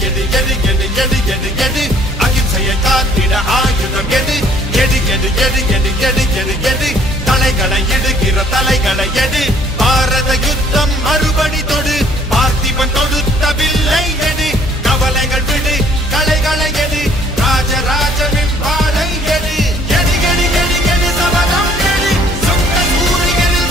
எடு எடு எடு எடு எடு எடு அகிம்சையை காத்திட ஆயுதம் எடு எடு எடு எடு எடு எடு எடு எடு தலைகளை இடுகிற தலைகளை எடு பாரத யுத்தம் மறுபடி தொடு பார்த்திபன் தொடுத்த வில்லை எடு கவலைகள் விடு கலைகளை எடு ராஜராஜனின் வாளை எடு எடு எடு எடு எடு சபதம் எடு சுக்க சூரியனில்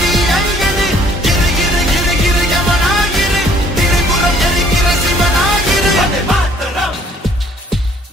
தீயை எடு இரு இரு இரு இரு யமனாகிரு திரிபுரம் எரிகிற சிவனாகிரு வந்தே மாதரம்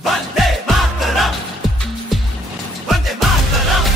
வந்தே மாதரம் வந்தே மாதரம்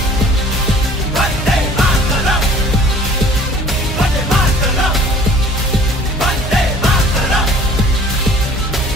வந்தே மாதரம் வந்தே மாதரம் வந்தே மாதரம்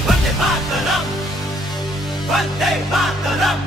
வந்தே மாதரம் வந்தே மாதரம்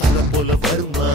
தல போல வருமா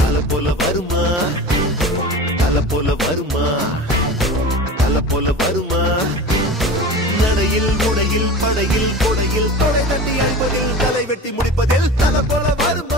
தல போல வருமா தல போல வருமா தல போல வருமா நடையில் உடையில் படையில் கொடையில் தொடை தட்டி அழிப்பதில் தலை வெட்டி முடிப்பதில் தல போல வருமா